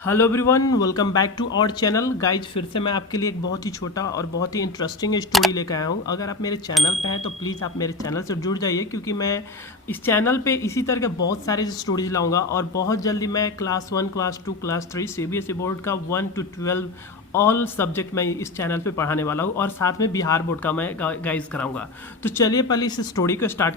Hello everyone, welcome back to our channel. Guys फिर से मैं आपके लिए एक बहुत ही छोटा और बहुत ही इंटरेस्टिंग स्टोरी लेकर आया हूँ। अगर आप मेरे चैनल पे हैं तो प्लीज़ आप मेरे चैनल से जुड़ जाइए, क्योंकि मैं इस चैनल पे इसी तरह के बहुत सारे स्टोरीज लाऊंगा और बहुत जल्दी मैं class 1, class 2, class 3 CBSE board का 1 to 12 ऑल सब्जेक्ट मैं इस चैनल पे पढ़ाने वाला हूँ और साथ में बिहार बोर्ड का मैं गाइज कराऊंगा। तो चलिए पहले इस स्टोरी को स्टार्ट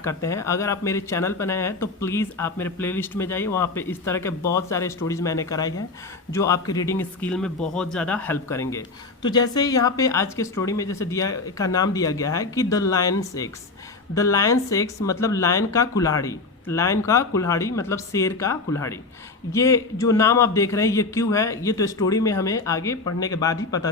करते हैं। अगर आप मेरे चैनल पर नए हैं तो प्लीज़ आप मेरे प्लेलिस्ट में जाइए, वहाँ पे इस तरह के बहुत सारे स्टोरीज मैंने कराई हैं जो आपके रीडिंग स्किल में बहुत ज़्यादा हेल्प करेंगे। तो जैसे यहाँ पे आज के स्टोरी में जैसे दिया का नाम दिया गया है कि the lion's axe. The lion's axe मतलब लायन का कुल्हाड़ी, लायन का कुल्हाड़ी मतलब शेर का कुल्हाड़ी। ये जो नाम आप देख रहे हैं ये क्यों है, ये तो स्टोरी में हमें आगे पढ़ने के बाद ही पता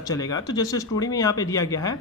चलेगा। तो जैसे स्टोरी में यहाँ पे दिया गया है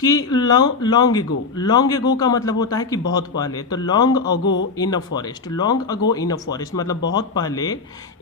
कि लॉन्ग एगो, लॉन्ग एगो का मतलब होता है कि बहुत पहले। तो long ago in a forest, long ago in a forest मतलब बहुत पहले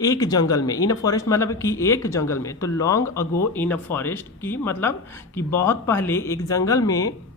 एक जंगल में। इन अ फॉरेस्ट मतलब कि एक जंगल में। तो long ago in a forest की मतलब कि बहुत पहले एक जंगल में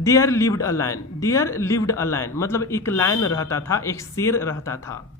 there lived a lion, there lived a lion मतलब एक लायन रहता था, एक शेर रहता था।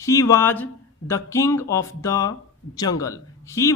He was the king of the jungle. He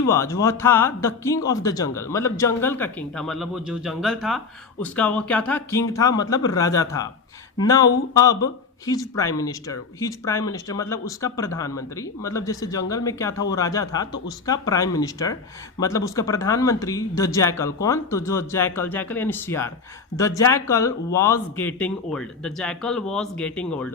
was वह था the king of the jungle मतलब जंगल का किंग था, मतलब वो जो जंगल था उसका वो क्या था, किंग था मतलब राजा था। नाउ अब हिज प्राइम मिनिस्टर मतलब उसका प्रधानमंत्री, मतलब जैसे जंगल में क्या था वो राजा था तो उसका प्राइम मिनिस्टर मतलब उसका प्रधानमंत्री द जैकल, कौन, तो जो जैकल, जैकल यानी सियार। The jackal was getting old, the jackal was getting old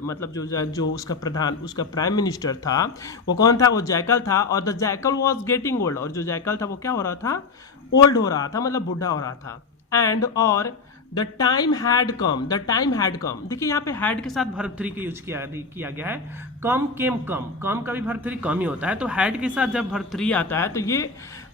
मतलब जो उसका प्राइम मिनिस्टर था वो कौन था, वो जैकल था। और the jackal was getting old, और जो जैकल था वो क्या हो रहा था, ओल्ड हो रहा था मतलब बुढ़ा हो रहा था। एंड और the time had come, the time had come, देखिए यहाँ पे हैड के साथ वर्ब थ्री का यूज किया गया है। कम केम कम, कम का भी वर्ब थ्री कम ही होता है, तो हैड के साथ जब वर्ब थ्री आता है तो ये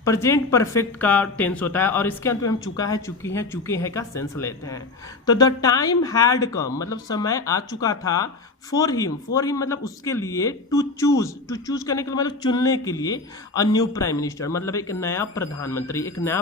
प्रेजेंट परफेक्ट का टेंस होता है और इसके अंत में हम चुका है, चुकी है, चुके हैं का सेंस लेते हैं। तो द टाइम हैड कम मतलब समय आ चुका था। फॉर हिम मतलब उसके लिए। टू चूज करने के लिए मतलब चुनने के लिए। अ न्यू प्राइम मिनिस्टर मतलब एक नया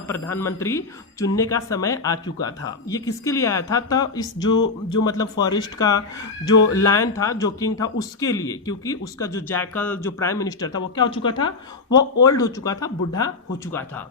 प्रधानमंत्री चुनने का समय आ चुका था। ये किसके लिए आया था, तो इस जो मतलब फॉरेस्ट का जो लायन था, जो किंग था, उसके लिए, क्योंकि उसका जो जैकल जो प्राइम मिनिस्टर था वो क्या हो चुका था, वो ओल्ड हो चुका था, बुढ़ा हो चुका था।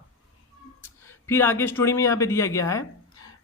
फिर आगे स्टोरी में यहाँ पे दिया गया है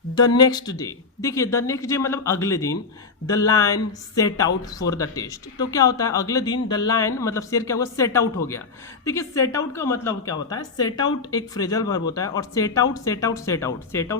द नेक्स्ट डे। देखिए द नेक्स्ट डे मतलब अगले दिन। The lion set out for the test, तो क्या होता है अगले दिन द लायन मतलब शेर क्या हुआ, सेट आउट हो गया। देखिए सेट आउट का मतलब क्या होता है, सेट आउट एक फ्रेजल वर्ब होता है और सेट आउट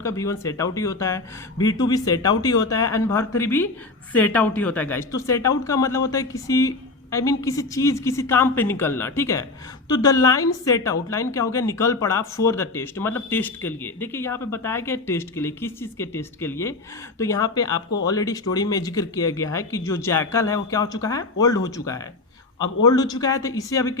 का V1 सेट आउट ही होता है, V2 भी सेट आउट ही होता है एंड वर्ब 3 भी सेट आउट ही होता है गाइस। तो सेट आउट का मतलब होता है किसी किसी चीज, किसी काम पे निकलना, ठीक है। तो the line set out, line क्या हो गया, निकल पड़ा फॉर द टेस्ट मतलब टेस्ट के लिए। देखिए यहाँ पे बताया गया टेस्ट के लिए, किस चीज के टेस्ट के लिए, तो यहाँ पे आपको ऑलरेडी स्टोरी में जिक्र किया गया है कि जो जैकल है वो क्या हो चुका है, ओल्ड हो चुका है। अब ओल्ड हो चुका है तो इसे अब एक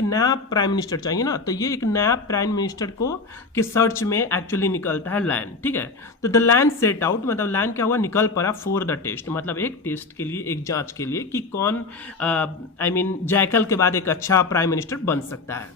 नया प्राइम मिनिस्टर चाहिए ना, तो ये एक नया प्राइम मिनिस्टर को के सर्च में एक्चुअली निकलता है लायन, ठीक है। तो द लायन सेट आउट मतलब लायन क्या हुआ, निकल पड़ा फॉर द टेस्ट मतलब एक टेस्ट के लिए, एक जांच के लिए कि कौन जैकल के बाद एक अच्छा प्राइम मिनिस्टर बन सकता है।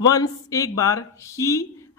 वंस एक बार ही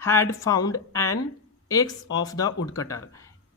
had found an axe of the woodcutter.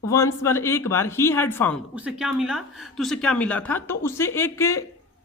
Once मतलब एक बार, ही हैड फाउंड उसे क्या मिला, तो उसे क्या मिला था, तो उसे एक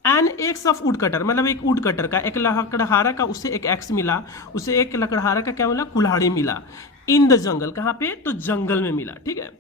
an axe of woodcutter मतलब एक वुड कटर का, एक लकड़हारा का उसे एक एक्स मिला, उसे एक लकड़हारा का क्या मिला, कुल्हाड़ी मिला। इन द जंगल, कहाँ पे, तो जंगल में मिला, ठीक है।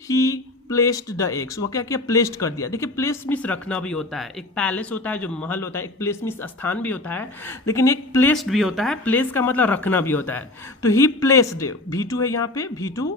ही प्लेस्ड द एग्स, वो क्या किया, प्लेस्ड कर दिया। देखिए प्लेस मीन्स रखना भी होता है, एक पैलेस होता है जो महल होता है, एक प्लेस मीन्स स्थान भी होता है, लेकिन एक प्लेस्ड भी होता है, प्लेस का मतलब रखना भी होता है। तो ही प्लेस्ड, V2 है यहाँ पे, V2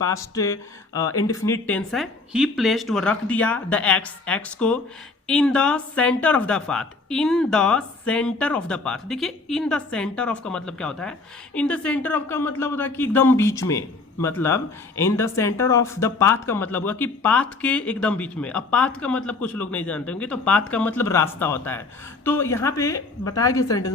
पास्ट इंडेफिनिट टेंस है। ही प्लेस्ड वो रख दिया, द एक्स को in the centre of the path, in the centre of the path. देखिए इन द सेंटर ऑफ का मतलब क्या होता है, इन द सेंटर ऑफ का मतलब होता है कि एकदम बीच में, मतलब in the centre of the path का मतलब हुआ कि पाथ के एकदम बीच में। अब पाथ का मतलब कुछ लोग नहीं जानते होंगे, तो पाथ का मतलब रास्ता होता है। तो यहाँ पे बताया गया सेंटेंस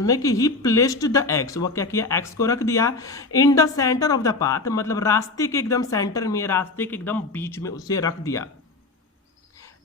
में कि ही प्लेस्ड द एक्स, वो क्या किया, एक्स को रख दिया in the centre of the path मतलब रास्ते के एकदम सेंटर में, रास्ते के एकदम बीच में उसे रख दिया।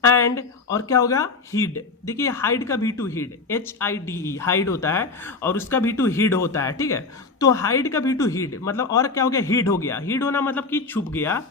एंड और क्या होगा हीड, देखिए हाइड का भी टू हीड, HIDE हाइड होता है और उसका भी टू हीड होता है, ठीक है। तो हाइड का भी टू हीड मतलब और क्या हो गया हीड हो गया, हीड होना मतलब कि छुप गया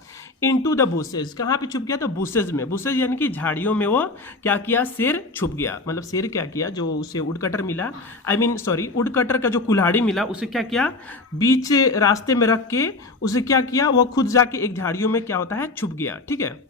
इनटू द बुशेज, कहाँ पे छुप गया तो बुशेज में, बुशेज यानी कि झाड़ियों में वो क्या किया शेर छुप गया, मतलब शेर क्या किया जो उसे वुडकटर मिला, आई मीन सॉरी वुडकटर का जो कुल्हाड़ी मिला उसे क्या किया बीच रास्ते में रख के उसे क्या किया वो खुद जाके एक झाड़ियों में क्या होता है छुप गया, ठीक है।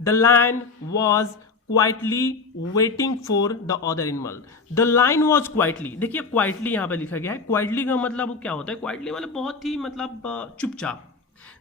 The lion was quietly waiting for the other animal. The lion was quietly, देखिए quietly यहाँ पे लिखा गया है, quietly का मतलब क्या होता है, quietly मतलब बहुत ही मतलब चुपचाप।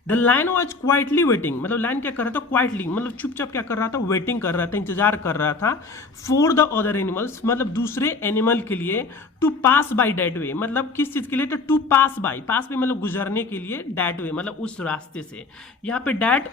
The lion was quietly waiting, मतलब लाइन क्या कर रहा था quietly मतलब चुपचाप क्या कर रहा था वेटिंग कर रहा था, इंतजार कर रहा था for the other animals मतलब दूसरे एनिमल के लिए, to pass by that way मतलब किस चीज के लिए, तो to pass by, पास में मतलब गुजरने के लिए, that way मतलब उस रास्ते से, यहाँ पे that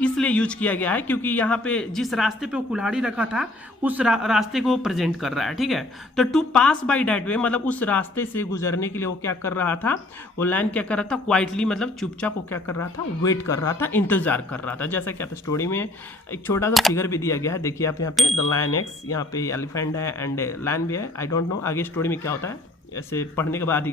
इसलिए यूज किया गया है क्योंकि यहाँ पे जिस रास्ते पे वो कुल्हाड़ी रखा था उस रास्ते को प्रेजेंट कर रहा है, ठीक है। तो to pass by that way मतलब उस रास्ते से गुजरने के लिए वो क्या कर रहा था, वो लाइन क्या कर रहा था क्वाइटली मतलब चुपचाप वो क्या कर रहा था वेट कर रहा था, इंतजार कर रहा था। जैसा कि आप स्टोरी में एक छोटा सा फिगर भी दिया गया है, देखिए आप यहाँ पे द लायन एक्स, यहाँ पे एलिफेंट है एंड लायन भी है। आई डोंट नो आगे स्टोरी में क्या होता है, ऐसे पढ़ने के बाद ही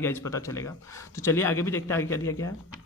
गाइस पता चलेगा। तो चलिए आगे भी देखते हैं आगे क्या दिया गया है।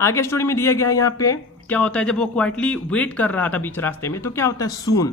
आगे स्टोरी में दिया गया है यहाँ पे क्या होता है, जब वो क्वाइटली वेट कर रहा था बीच रास्ते में तो क्या होता है सून,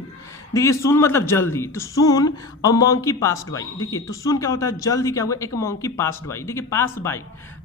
देखिए सून मतलब जल्दी, तो सून और मंकी पास्ड बाई, देखिए तो सून क्या होता है जल्दी क्या हुआ, एक मंकी पास्ड बाई, देखिए पास बाई,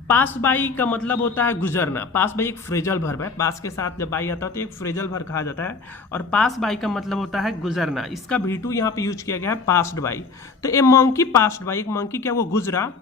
पास बाई का मतलब होता है गुजरना, पास बाई एक फ्रेजल वर्ब है, पास के साथ जब बाई आता है तो एक फ्रेजल वर्ब कहा जाता है और पास बाई का मतलब होता है गुजरना, इसका V2 यहाँ पे यूज किया गया है पास्ड बाई। तो ए मंकी पास्ड बाई, एक मंकी क्या वो गुजरा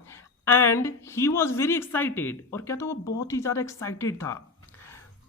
and he was very excited, और क्या था वो बहुत ही ज्यादा एक्साइटेड था,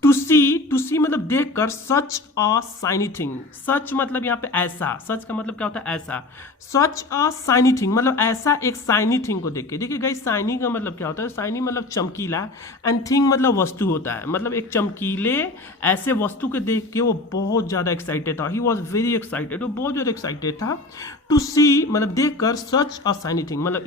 टू सी मतलब देखकर सच अ शाइनी थिंग, सच मतलब यहाँ पे ऐसा, सच का मतलब क्या होता है ऐसा, सच अ शाइनी थिंग मतलब ऐसा एक शाइनी थिंग को देख के, देखिए गाइस शाइनी का मतलब क्या होता है, शाइनी मतलब चमकीला एंड थिंग मतलब वस्तु होता है, मतलब एक चमकीले ऐसे वस्तु को देख के वो बहुत ज़्यादा एक्साइटेड था, ही वॉज वेरी एक्साइटेड, वो बहुत ज़्यादा एक्साइटेड था, टू सी मतलब देखकर सच अ शाइनी थिंग मतलब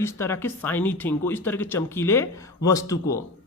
इस तरह के शाइनी थिंग को, इस तरह के चमकीले वस्तु को।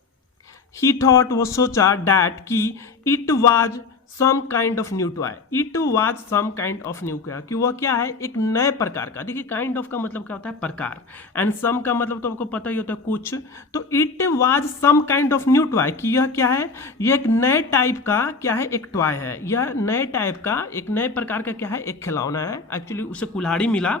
He thought वो सोचा डैट कि it was some kind of new toy, it was some kind of new toy कि वह क्या है एक नए प्रकार का, देखिए kind of का मतलब क्या होता है प्रकार एंड some का मतलब तो आपको पता ही होता है कुछ, तो it was some kind of new toy कि यह क्या है, यह एक नए टाइप का क्या है एक टॉय है, यह नए टाइप का एक नए प्रकार का क्या है एक खिलौना है, एक्चुअली उसे कुल्हाड़ी मिला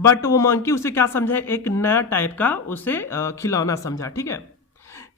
बट वो मंकी उसे क्या समझा एक नया टाइप का उसे खिलौना समझा, ठीक है।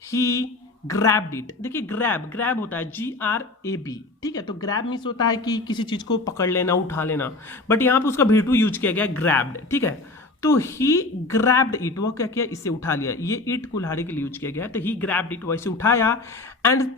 ही ग्रैब्ड इट, देखिए ग्रैब होता है GRAB, ठीक है, तो ग्रैब मीन्स होता है कि किसी चीज को पकड़ लेना उठा लेना, बट यहाँ पे उसका V2 यूज किया गया ग्रैब्ड, ठीक है। तो ही ग्रैब्ड इट, वो क्या किया इसे उठा लिया, ये इट कुल्हाड़ी के लिए यूज किया गया, तो ही ग्रैब्ड इट वैसे उठाया एंड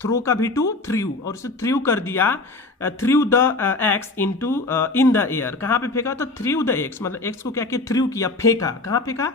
थ्रो का V2 थ्रू और उसे थ्रू कर दिया, through the x into in the air, कहाँ पे फेंका तो थ्रू द एक्स मतलब एक्स को क्या किया थ्रू किया, फेंका, कहाँ फेंका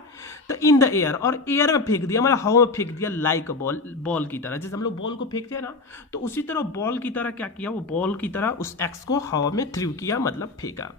तो इन द एयर, और एयर में फेंक दिया मतलब हवा में फेंक दिया, लाइक बॉल की तरह, जैसे हम लोग बॉल को फेंकते हैं ना, तो उसी तरह बॉल की तरह क्या किया वो बॉल की तरह उस एक्स को हवा में थ्रू किया मतलब फेंका।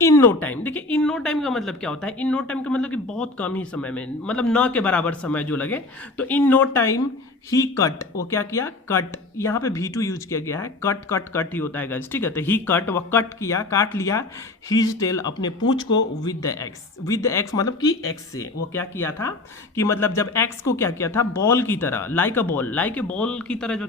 इन नो टाइम, देखिए इन नो टाइम का मतलब क्या होता है, इन नो टाइम का मतलब कि बहुत कम ही समय में, मतलब न के बराबर समय जो लगे, तो इन नो टाइम ही कट, वो क्या किया कट, यहाँ पे V2 यूज किया गया है, कट ही होता है गाइस, ठीक है। तो ही कट वह कट किया काट लिया हिज टेल अपने पूंछ को विद द एक्स मतलब कि एक्स से, वो क्या किया था कि मतलब जब एक्स को क्या किया था बॉल की तरह लाइक ए बॉल की तरह जो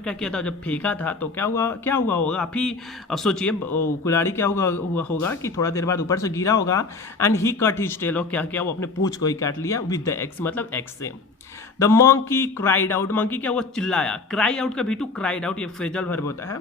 क्या किया था जब फेंका था तो क्या हुआ होगा आप ही सोचिए, कुल्हाड़ी क्या हुआ होगा कि थोड़ा देर बाद ऊपर से गिरा होगा and he cut his tail, और क्या किया वो अपने पूंछ को ही काट लिया विद द एक्स मतलब एक्स से। The monkey cried out, monkey क्या हुआ चिल्लाया, क्राई आउट का V2 क्राइड आउट ये फ्रेजल वर्ब होता है,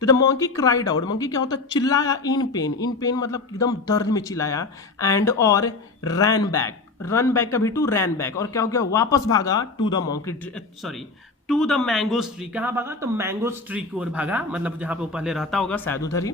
तो the monkey cried out, monkey क्या होता है चिल्लाया इन पेन मतलब एकदम दर्द में चिल्लाया, एंड और रन बैक का V2 रैन बैक, और क्या हो गया वापस भागा to the monkey sorry to the mangoes tree, कहाँ भागा तो मैंगोस ट्री की ओर भागा, मतलब जहां पे वो पहले रहता होगा शायद उधर ही,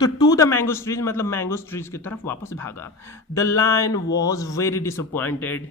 तो टू द मैंगोस ट्रीज मतलब मैंगोस ट्रीज की तरफ वापस भागा। The lion was very disappointed,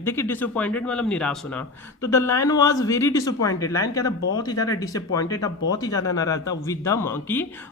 देखिए डिसअपॉइंटेड मतलब निराश होना, तो the lion was very disappointed, lion क्या था बहुत ही ज्यादा डिसअपॉइंटेड था, बहुत ही ज्यादा नाराज था विद द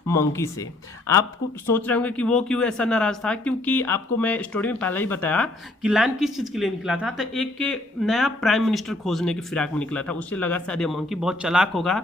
मंकी से। आपको सोच रहे होंगे कि वो क्यों ऐसा नाराज था, क्योंकि आपको मैं स्टोरी में पहले ही बताया कि लायन किस चीज के लिए निकला था, तो एक नया प्राइम मिनिस्टर खोजने की फिराक में निकला था। उससे लगा शायद ये मंकी बहुत चालाक होगा,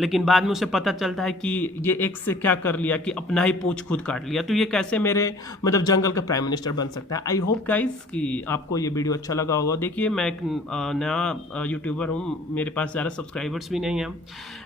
लेकिन बाद में उसे पता चलता है कि ये एक्स से क्या कर लिया कि अपना ही पूंछ खुद काट लिया। तो ये कैसे मेरे मतलब जंगल का प्राइम मिनिस्टर बन सकता है। आई होप गाइस कि आपको ये वीडियो अच्छा लगा होगा। देखिए मैं एक नया यूट्यूबर हूँ, मेरे पास ज़्यादा सब्सक्राइबर्स भी नहीं हैं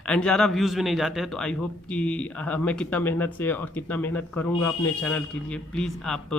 एंड ज़्यादा व्यूज़ भी नहीं जाते हैं। तो आई होप कि मैं कितना मेहनत से और कितना मेहनत करूँगा अपने चैनल के लिए। प्लीज़ आप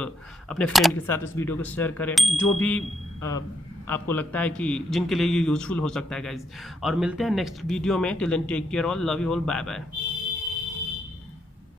अपने फ्रेंड के साथ इस वीडियो को शेयर करें, जो भी आपको लगता है कि जिनके लिए ये यूज़फुल हो सकता है गाइज। और मिलते हैं नेक्स्ट वीडियो में। Till then take care all, love you all, bye bye.